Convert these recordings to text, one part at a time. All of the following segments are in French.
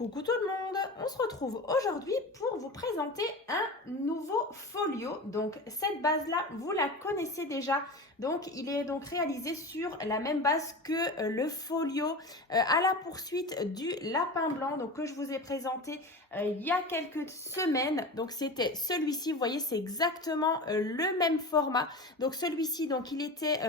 Coucou tout le monde, on se retrouve aujourd'hui pour vous présenter un nouveau folio. Donc cette base-là, vous la connaissez déjà. Donc il est donc réalisé sur la même base que le folio à la poursuite du lapin blanc, donc que je vous ai présenté il y a quelques semaines. Donc c'était celui-ci, vous voyez, c'est exactement le même format. Donc celui-ci, donc il était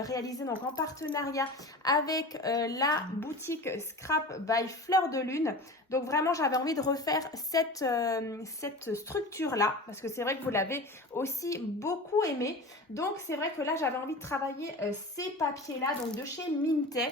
réalisé donc en partenariat avec la boutique Scrap by Fleur de Lune. Donc vraiment, j'avais envie de refaire cette structure-là, parce que c'est vrai que vous l'avez aussi beaucoup aimé. Donc c'est vrai que là, j'avais envie de travailler ces papiers-là, donc de chez Mintet.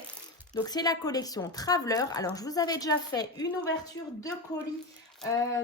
Donc c'est la collection Traveler. Alors je vous avais déjà fait une ouverture de colis.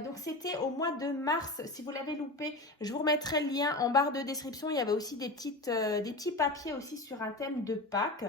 Donc c'était au mois de mars. Si vous l'avez loupé, je vous remettrai le lien en barre de description. Il y avait aussi des petits papiers aussi sur un thème de Pâques.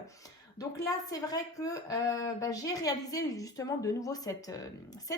Donc là, c'est vrai que j'ai réalisé justement de nouveau cette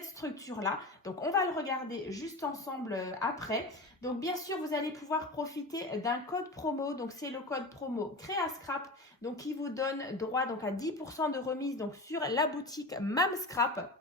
structure-là. Donc on va le regarder juste ensemble après. Donc bien sûr, vous allez pouvoir profiter d'un code promo. Donc c'est le code promo CréaScrap, donc qui vous donne droit donc à 10% de remise donc sur la boutique MamScrap.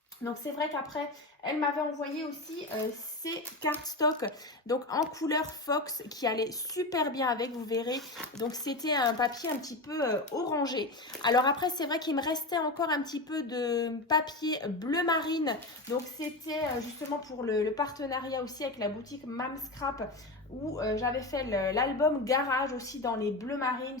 Donc c'est vrai qu'après, elle m'avait envoyé aussi ces cardstock donc en couleur Fox qui allait super bien avec, vous verrez. Donc c'était un papier un petit peu orangé. Alors après, c'est vrai qu'il me restait encore un petit peu de papier bleu marine. Donc c'était justement pour le partenariat aussi avec la boutique MamScrap où j'avais fait l'album Garage aussi dans les bleus marines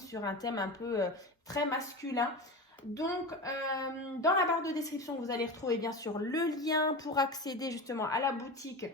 sur un thème un peu très masculin. Donc, dans la barre de description, vous allez retrouver bien sûr le lien pour accéder justement à la boutique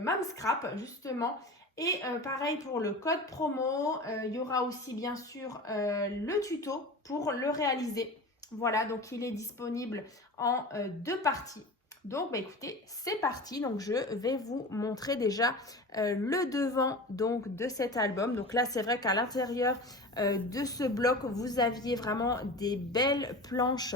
MamScrap justement. Et pareil pour le code promo, il y aura aussi bien sûr le tuto pour le réaliser. Voilà, donc il est disponible en deux parties. Donc, écoutez, c'est parti. Donc, je vais vous montrer déjà le devant donc, de cet album. Donc là, c'est vrai qu'à l'intérieur de ce bloc, vous aviez vraiment des belles planches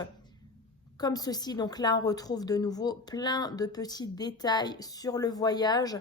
comme ceci. Donc là, on retrouve de nouveau plein de petits détails sur le voyage.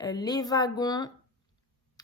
Les wagons,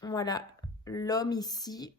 voilà, l'homme ici.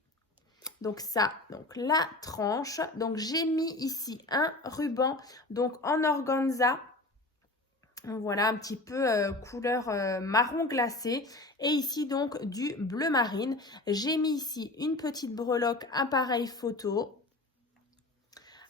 Donc ça, donc la tranche. Donc j'ai mis ici un ruban donc en organza. Voilà, un petit peu couleur marron glacé. Et ici, donc, du bleu marine. J'ai mis ici une petite breloque appareil photo.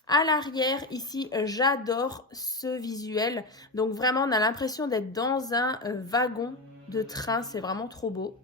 À l'arrière, ici, j'adore ce visuel. Donc, vraiment, on a l'impression d'être dans un wagon de train. C'est vraiment trop beau.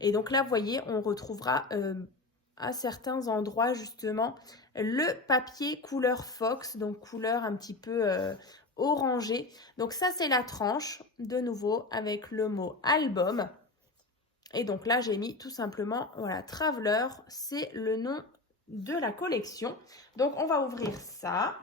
Et donc là, vous voyez, on retrouvera à certains endroits, justement, le papier couleur Fox. Donc, couleur un petit peu orangé. Donc ça, c'est la tranche, de nouveau, avec le mot album. Et donc là, j'ai mis tout simplement, voilà, Traveler, c'est le nom de la collection. Donc, on va ouvrir ça.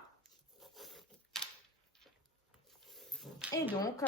Et donc,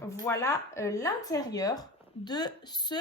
voilà l'intérieur de ce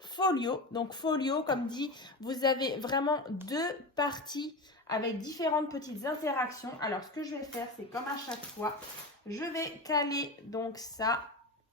folio. Donc, folio, comme dit, vous avez vraiment deux parties avec différentes petites interactions. Alors, ce que je vais faire, c'est comme à chaque fois, je vais caler donc ça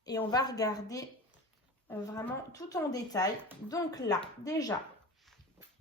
et on va regarder vraiment tout en détail. Donc là, déjà,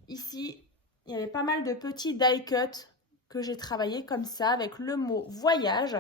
ici, il y avait pas mal de petits die cuts que j'ai travaillé comme ça avec le mot voyage.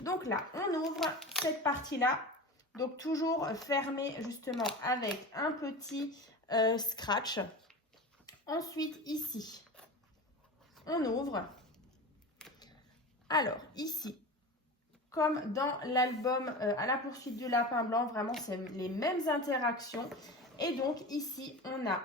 Donc là, on ouvre cette partie-là. Donc toujours fermé justement avec un petit scratch. Ensuite, ici, on ouvre. Alors, ici, comme dans l'album À la poursuite du lapin blanc, vraiment, c'est les mêmes interactions. Et donc, ici, on a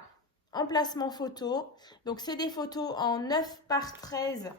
emplacement photo. Donc, c'est des photos en 9 par 13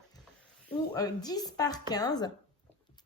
ou 10 par 15.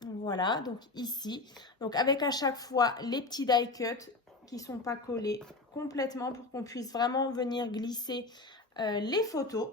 Voilà, donc ici. Donc, avec à chaque fois les petits die cuts qui ne sont pas collés complètement pour qu'on puisse vraiment venir glisser les photos.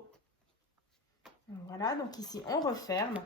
Voilà, donc ici, on referme.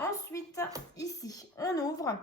Ensuite, ici, on ouvre.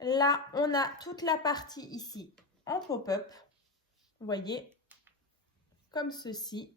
Là, on a toute la partie ici en pop-up. Vous voyez, comme ceci.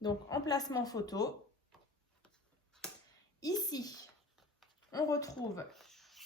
Donc, emplacement photo. Ici, on retrouve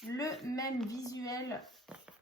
le même visuel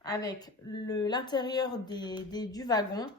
avec l'intérieur du wagon.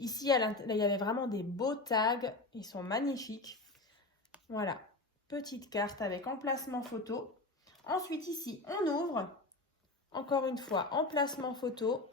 Ici, il y avait vraiment des beaux tags. Ils sont magnifiques. Voilà. petite carte avec emplacement photo. Ensuite, ici, on ouvre. Encore une fois, emplacement photo.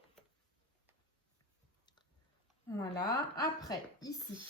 Voilà. Après, ici.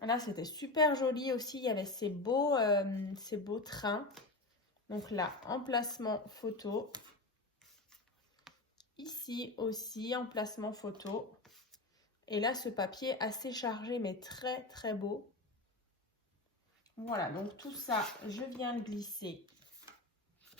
Là, c'était super joli aussi. Il y avait ces beaux trains. Donc là, emplacement photo. Ici aussi, emplacement photo. Et là, ce papier assez chargé, mais très, très beau. Voilà, donc tout ça, je viens le glisser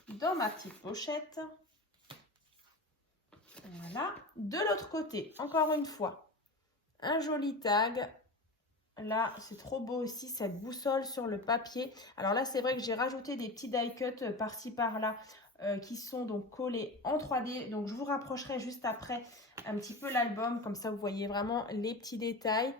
dans ma petite pochette. Voilà. De l'autre côté, encore une fois, un joli tag. Là, c'est trop beau aussi, cette boussole sur le papier. Alors là, c'est vrai que j'ai rajouté des petits die cuts par-ci, par-là, qui sont donc collés en 3D. Donc, je vous rapprocherai juste après un petit peu l'album. Comme ça, vous voyez vraiment les petits détails.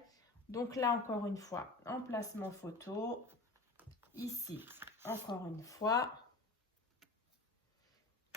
Donc là, encore une fois, emplacement photo. Ici, encore une fois.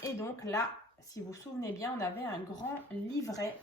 Et donc là, si vous vous souvenez bien, on avait un grand livret.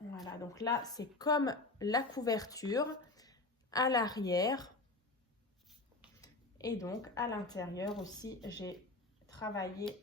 Voilà, donc là, c'est comme la couverture à l'arrière. Et donc, à l'intérieur aussi, j'ai travaillé,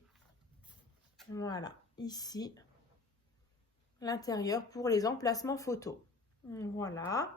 voilà, ici, l'intérieur pour les emplacements photos. Voilà.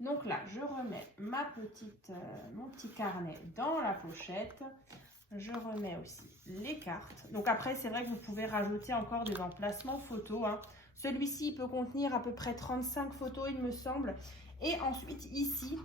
Donc là, je remets mon petit carnet dans la pochette. Je remets aussi les cartes. Donc après, c'est vrai que vous pouvez rajouter encore des emplacements photos, hein. Celui-ci peut contenir à peu près 35 photos, il me semble. Et ensuite, ici,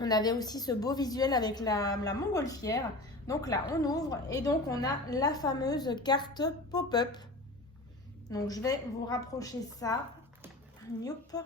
on avait aussi ce beau visuel avec la montgolfière. Donc là, on ouvre et donc on a la fameuse carte pop-up. Donc, je vais vous rapprocher ça. Youp.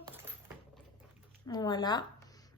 Voilà.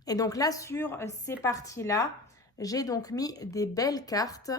Et donc là, sur ces parties-là, j'ai donc mis des belles cartes.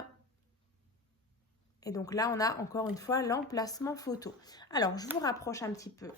Et donc là, on a encore une fois l'emplacement photo. Alors, je vous rapproche un petit peu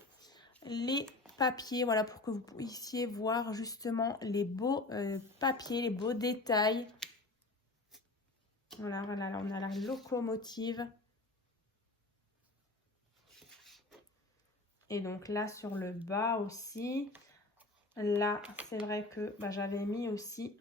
les papiers, voilà, pour que vous puissiez voir justement les beaux papiers, les beaux détails. Voilà, voilà, là, on a la locomotive. Et donc là, sur le bas aussi, là, c'est vrai que j'avais mis aussi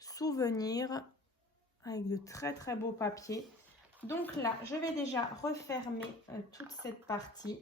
souvenirs avec de très, très beaux papiers. Donc là, je vais déjà refermer toute cette partie.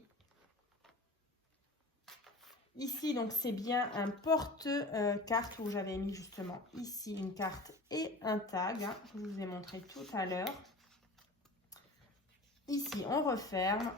Ici, donc, c'est bien un porte-carte où j'avais mis justement ici une carte et un tag, hein, que je vous ai montré tout à l'heure. Ici, on referme.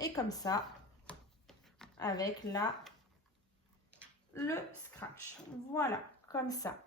Et comme ça, avec là, le scratch. Voilà, comme ça.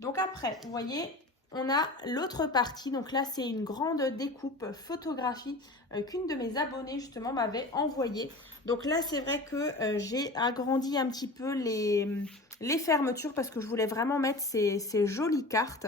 Donc après, vous voyez, on a l'autre partie. Donc là, c'est une grande découpe photographie qu'une de mes abonnées justement m'avait envoyée. Donc là, c'est vrai que j'ai agrandi un petit peu les fermetures parce que je voulais vraiment mettre ces jolies cartes.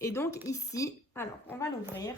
Et donc ici, alors on va l'ouvrir.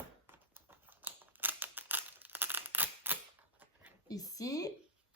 Ici,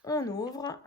on ouvre.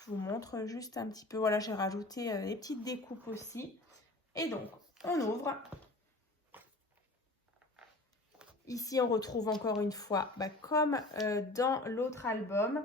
Je vous montre juste un petit peu. Voilà, j'ai rajouté des petites découpes aussi. Et donc, on ouvre. Ici, on retrouve encore une fois, comme dans l'autre album,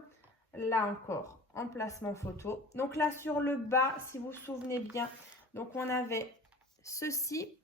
là encore, emplacement photo. Donc là, sur le bas, si vous vous souvenez bien, donc on avait ceci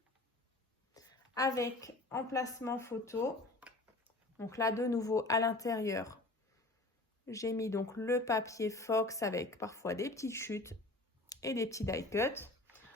avec emplacement photo. Donc là, de nouveau, à l'intérieur, j'ai mis donc le papier Fox avec parfois des petites chutes et des petits die cuts.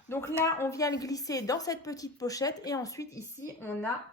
Donc là, on vient le glisser dans cette petite pochette et ensuite ici, on a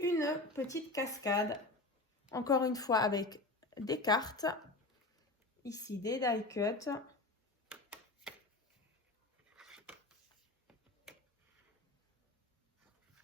une petite cascade. Encore une fois avec des cartes. Ici, des die cuts.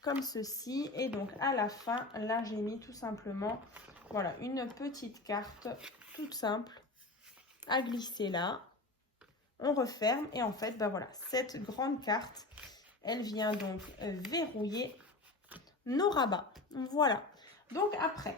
Comme ceci. Et donc, à la fin, là, j'ai mis tout simplement, voilà, une petite carte toute simple à glisser là. On referme et en fait, voilà, cette grande carte, elle vient donc verrouiller nos rabats. Voilà. Donc après,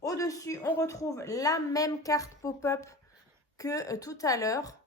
au-dessus, on retrouve la même carte pop-up que tout à l'heure.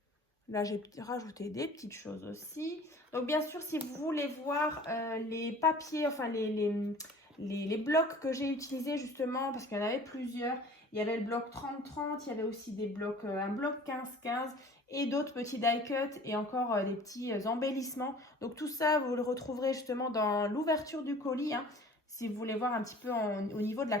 Là, j'ai rajouté des petites choses aussi. Donc, bien sûr, si vous voulez voir les papiers, enfin les blocs que j'ai utilisés justement, parce qu'il y en avait plusieurs, Il y avait le bloc 30-30, il y avait aussi des blocs, un bloc 15-15 et d'autres petits die cuts et encore des petits embellissements. Donc tout ça, vous le retrouverez justement dans l'ouverture du colis, hein, si vous voulez voir un petit peu au niveau de la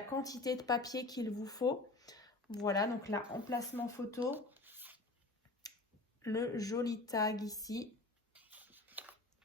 quantité de papier qu'il vous faut. Voilà, donc là, emplacement photo, le joli tag ici.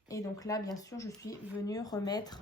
Et donc là, bien sûr, je suis venue remettre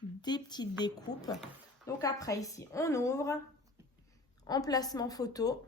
des petites découpes. Donc après, ici, on ouvre, emplacement photo.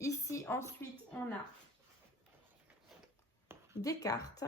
Ici, ensuite, on a des cartes.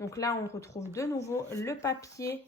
Donc là, on retrouve de nouveau le papier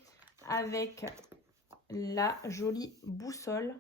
avec la jolie boussole.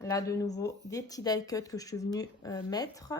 Là, de nouveau, des petits die cuts que je suis venue mettre.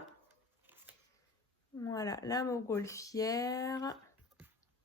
Voilà, la montgolfière,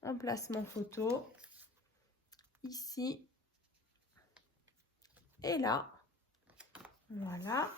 emplacement photo, ici et là. Voilà.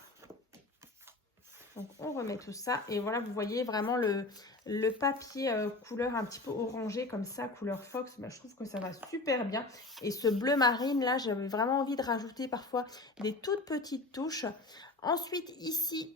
Donc, on remet tout ça. Et voilà, vous voyez vraiment le papier couleur un petit peu orangé comme ça, couleur Fox. Bah, je trouve que ça va super bien. Et ce bleu marine, là, j'avais vraiment envie de rajouter parfois des toutes petites touches. Ensuite, ici,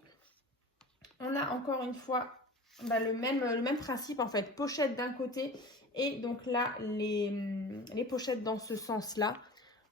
on a encore une fois bah, le même principe, en fait. Pochette d'un côté et donc là, les pochettes dans ce sens-là.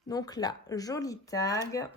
Donc là, joli tag.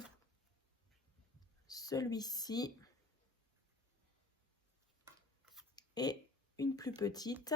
Celui-ci. Et une plus petite.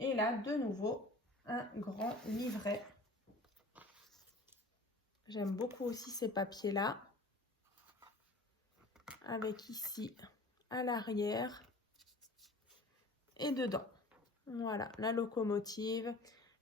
Et là, de nouveau, un grand livret. J'aime beaucoup aussi ces papiers-là. Avec ici, à l'arrière et dedans. Voilà, la locomotive,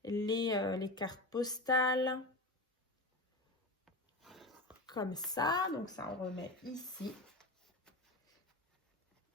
les cartes postales. Comme ça. Donc ça, on remet ici.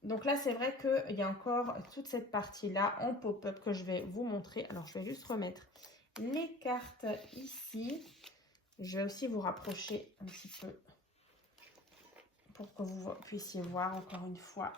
Donc là, c'est vrai qu'il y a encore toute cette partie-là en pop-up que je vais vous montrer. Alors, je vais juste remettre les cartes ici. Je vais aussi vous rapprocher un petit peu pour que vous puissiez voir encore une fois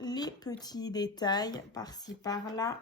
les petits détails par-ci, par-là.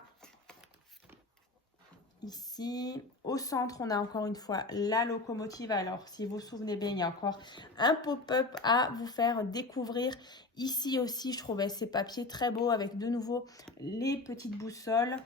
Ici, au centre, on a encore une fois la locomotive. Alors, si vous vous souvenez bien, il y a encore un pop-up à vous faire découvrir. Ici aussi, je trouvais ces papiers très beaux avec de nouveau les petites boussoles.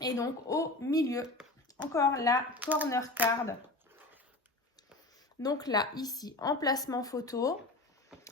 Et donc, au milieu, encore la corner card. Donc là, ici, emplacement photo.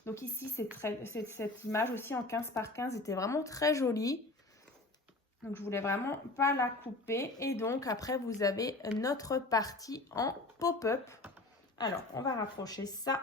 Donc ici, cette image aussi en 15 par 15 était vraiment très jolie. Donc, je voulais vraiment pas la couper. Et donc, après, vous avez notre partie en pop-up. Alors, on va rapprocher ça.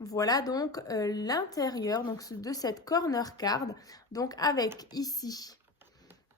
Voilà donc l'intérieur de cette corner card. Donc, avec ici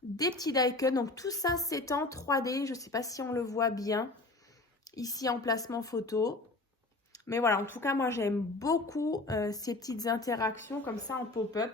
des petits die cuts. Donc, tout ça, c'est en 3D. Je ne sais pas si on le voit bien. Ici, emplacement photo. Mais voilà, en tout cas, moi, j'aime beaucoup ces petites interactions comme ça en pop-up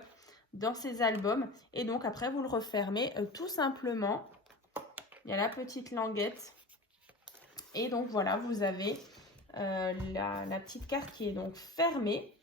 dans ces albums. Et donc, après, vous le refermez tout simplement. Il y a la petite languette. Et donc, voilà, vous avez la petite carte qui est donc fermée.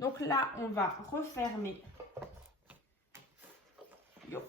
Donc là, on va refermer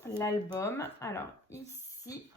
l'album. Alors, ici.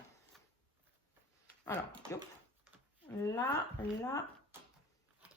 Alors, là, là.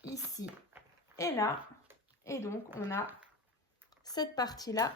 Ici et là, et donc on a cette partie là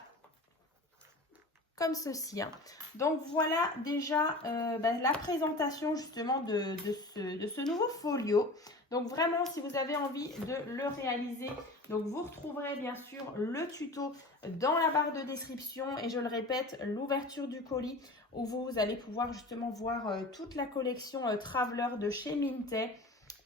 comme ceci, hein. Donc voilà déjà la présentation justement de ce nouveau folio. Donc vraiment, si vous avez envie de le réaliser, donc vous retrouverez bien sûr le tuto dans la barre de description et je le répète, l'ouverture du colis où vous allez pouvoir justement voir toute la collection Traveler de chez Minté.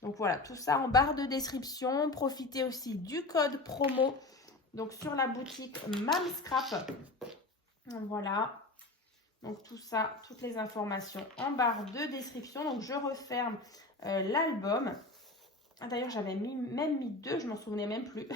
Donc voilà, tout ça en barre de description. Profitez aussi du code promo donc sur la boutique Mamscrap. Voilà. Donc tout ça, toutes les informations en barre de description. Donc je referme l'album. D'ailleurs, j'avais même mis deux, je m'en souvenais même plus.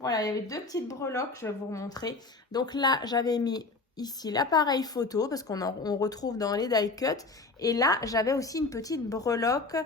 Voilà, il y avait deux petites breloques, je vais vous remontrer. Donc là, j'avais mis ici l'appareil photo parce qu'on retrouve dans les die cuts. Et là, j'avais aussi une petite breloque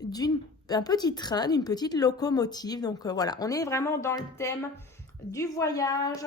d'un petit train, d'une petite locomotive. Donc voilà, on est vraiment dans le thème du voyage,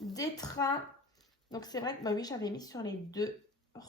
des trains. Donc c'est vrai que bah oui, j'avais mis sur les deux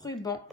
ruban.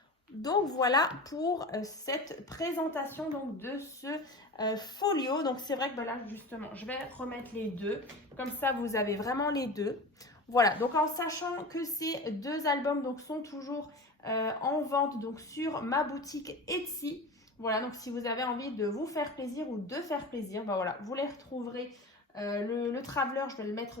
Donc voilà pour cette présentation donc, de ce folio. Donc c'est vrai que ben là justement je vais remettre les deux. Comme ça vous avez vraiment les deux. Voilà, donc en sachant que ces deux albums donc, sont toujours en vente donc, sur ma boutique Etsy. Voilà, donc si vous avez envie de vous faire plaisir ou de faire plaisir, ben voilà, vous les retrouverez. Le Traveler, je vais le mettre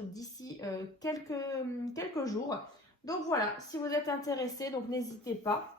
d'ici quelques jours. Donc voilà, si vous êtes intéressé, donc n'hésitez pas.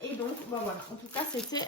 Et donc, bon, voilà, en tout cas, c'était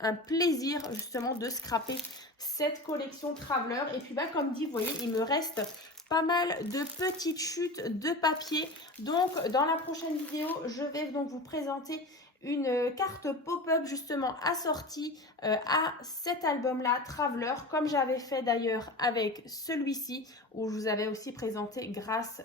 un plaisir justement de scraper cette collection Traveler. Et puis, bah, comme dit, vous voyez, il me reste pas mal de petites chutes de papier. Donc, dans la prochaine vidéo, je vais donc vous présenter une carte pop-up justement assortie à cet album-là, Traveler, comme j'avais fait d'ailleurs avec celui-ci, où je vous avais aussi présenté grâce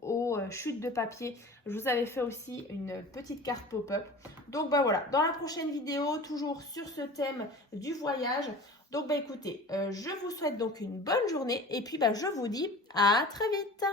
aux chutes de papier, je vous avais fait aussi une petite carte pop-up. Donc bah voilà, dans la prochaine vidéo, toujours sur ce thème du voyage. Donc bah écoutez, je vous souhaite donc une bonne journée et puis bah je vous dis à très vite.